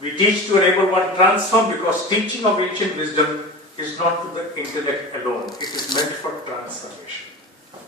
We teach to enable one transform because teaching of ancient wisdom is not to the intellect alone. It is meant for transformation.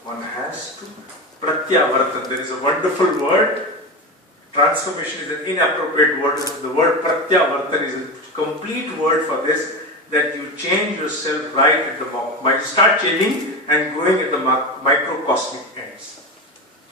One has to pratyavartan. There is a wonderful word. Transformation is an inappropriate word. The word pratyavartan is a complete word for this. That you change yourself right at the moment. Start changing and growing at the microcosmic ends.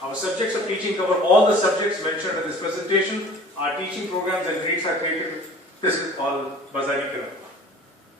Our subjects of teaching cover all the subjects mentioned in this presentation. Our teaching programs and grades are created. This is all Bazari Karam.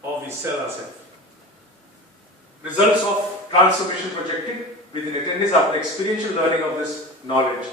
Or we sell ourselves. Results of transformation projected within attendees after experiential learning of this knowledge.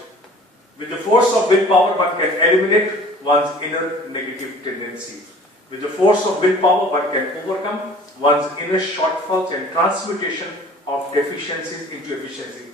With the force of willpower, one can eliminate one's inner negative tendencies. With the force of willpower, one can overcome one's inner shortfalls and transmutation of deficiencies into efficiency.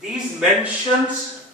These mentions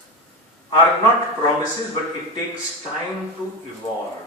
are not promises, but it takes time to evolve.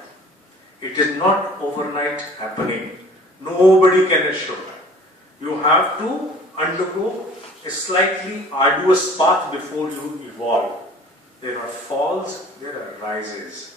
It is not overnight happening. Nobody can assure that. You have to undergo a slightly arduous path before you evolve. There are falls, there are rises.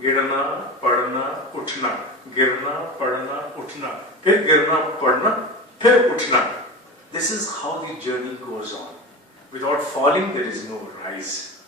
Girna, padna, utna. Girna, padna, utna. Phir girna, padna, phir utna. This is how the journey goes on. Without falling, there is no rise.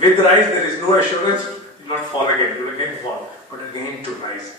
With rise, there is no assurance. You will not fall again. You will again fall, but again to rise.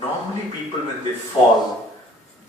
Normally, people when they fall,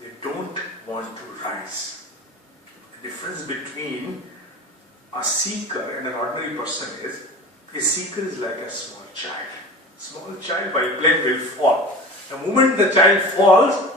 they don't want to rise. The difference between a seeker and an ordinary person is, a seeker is like a small child. Small child by plane will fall. The moment the child falls,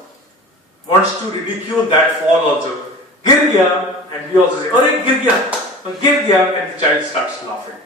wants to ridicule that fall also. Gir gaya, and we also say, "Arey gir gaya," and the child starts laughing.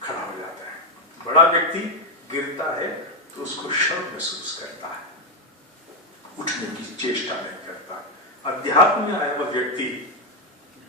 खड़ा हो जाता है. बड़ा व्यक्ति गिरता है तो उसको शर्म महसूस करता है. उठने की चेष्टा नहीं करता. अध्यात्म में आया हुआ व्यक्ति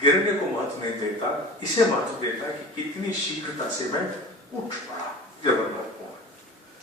गिरने को महत्व नहीं देता, इसे महत्व देता है कि कितनी शीघ्रता से मैं उठ पड़ा. जबरदस्त.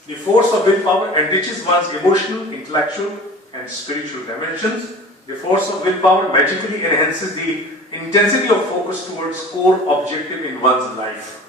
The force of willpower enriches one's emotional, intellectual, and spiritual dimensions. The force of willpower magically enhances the intensity of focus towards core objective in one's life.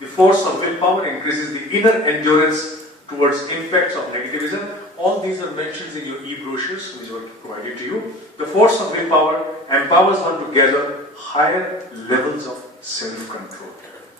The force of willpower increases the inner endurance towards impacts of negativism. All these are mentioned in your e-brochures which were provided to you. The force of willpower empowers one to gather higher levels of self-control.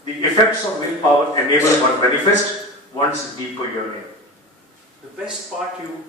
The effects of willpower enable one manifest one's deeper yearning. The best part you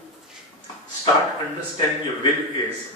start understanding your will is,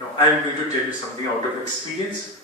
now I am going to tell you something out of experience.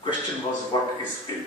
Question was, what is will?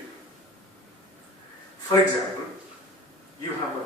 For example, you have a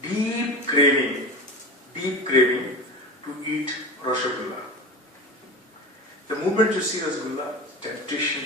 deep craving to eat rasgulla. The moment you see rasgulla, temptation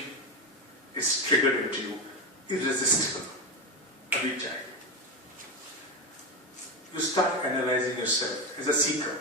is triggered into you, irresistible. Abhi chahiye. You start analyzing yourself as a seeker.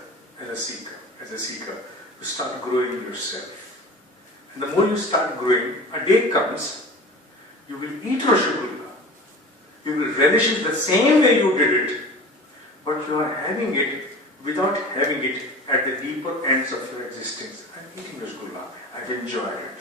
You start growing yourself. And the more you start growing, a day comes, you will eat rasgulla. You will relish it the same way you did it, but you are having it without having it at the deeper ends of your existence. I'm eating rasgulla. I've enjoyed it.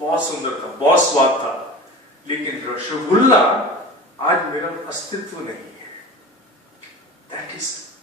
बहुत सुंदर था, बहुत स्वाद था. लेकिन rasgulla आज मेरा अस्तित्व नहीं है. That is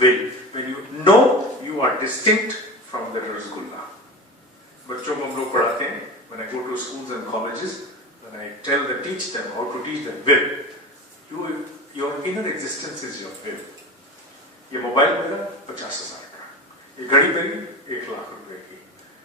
will. When you know you are distinct from the rasgulla. बच्चों को हम लोग पढ़ाते हैं. When I go to schools and colleges, when I teach them how to teach them will, your inner existence is your will. ये mobile मेरा 50,000 का, ये घड़ी मेरी 1,00,000 रुपए की,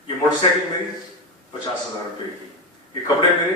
ये मोटरसाइकिल मेरी 50,000 रुपए की, ये कपड़े मेरे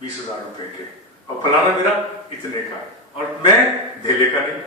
20,000 रुपए के, और फलाना मेरा इतने का, और मैं धेले का नहीं.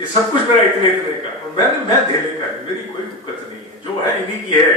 ये सब कुछ मेरा इतने का, और मैं धेले का नहीं. मेरी कोई दिक्कत नहीं है. जो है इन्हीं की है.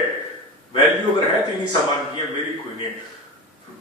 वैल्यू अगर है तो इन्हीं सामान की है, मेरी कोई नहीं है.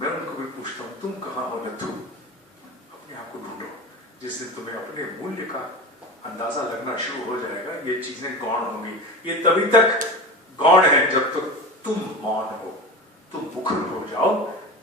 मैं उनको भी पूछता हूँ, तुम कहाँ हो लथू? अपने आप को ढूंढो. जिस दिन तुम्हें अपने मूल्य का अंदाजा लगना शुरू हो जाएगा, ये चीजें गौण होंगी. ये तभी तक गौण है जब तक तुम मौन हो. तुम मुखर हो जाओ,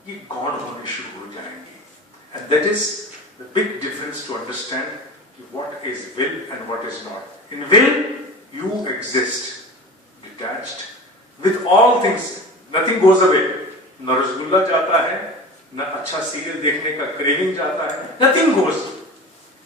ये गौण होने शुरू हो जाएंगी. And that is the big difference to understand what is will and what is not. In will, you exist detached with all things. Nothing goes away. न रसगुल्ला जाता है, न अच्छा सीरियल देखने का क्रेविंग जाता है. Nothing goes.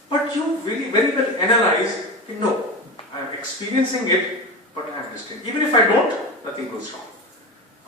But you very, very well analyze, no, I am experiencing it, but I am distant. Even if I don't, nothing goes wrong.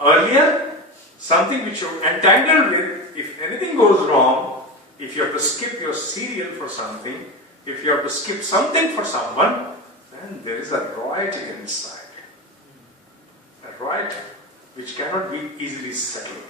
Earlier, something which you're entangled with, if anything goes wrong, if you have to skip your serial for something, if you have to skip something for someone, then there is a royalty inside. A royalty which cannot be easily settled.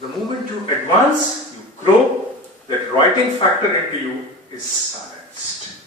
The moment you advance, you grow, that writing factor into you is silenced.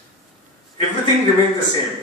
Everything remains the same.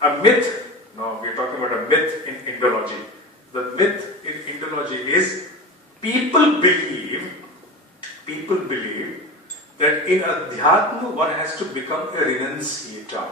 A myth, now we are talking about a myth in Indology. The myth in Indology is people believe that in Adhyatma one has to become a renunciator.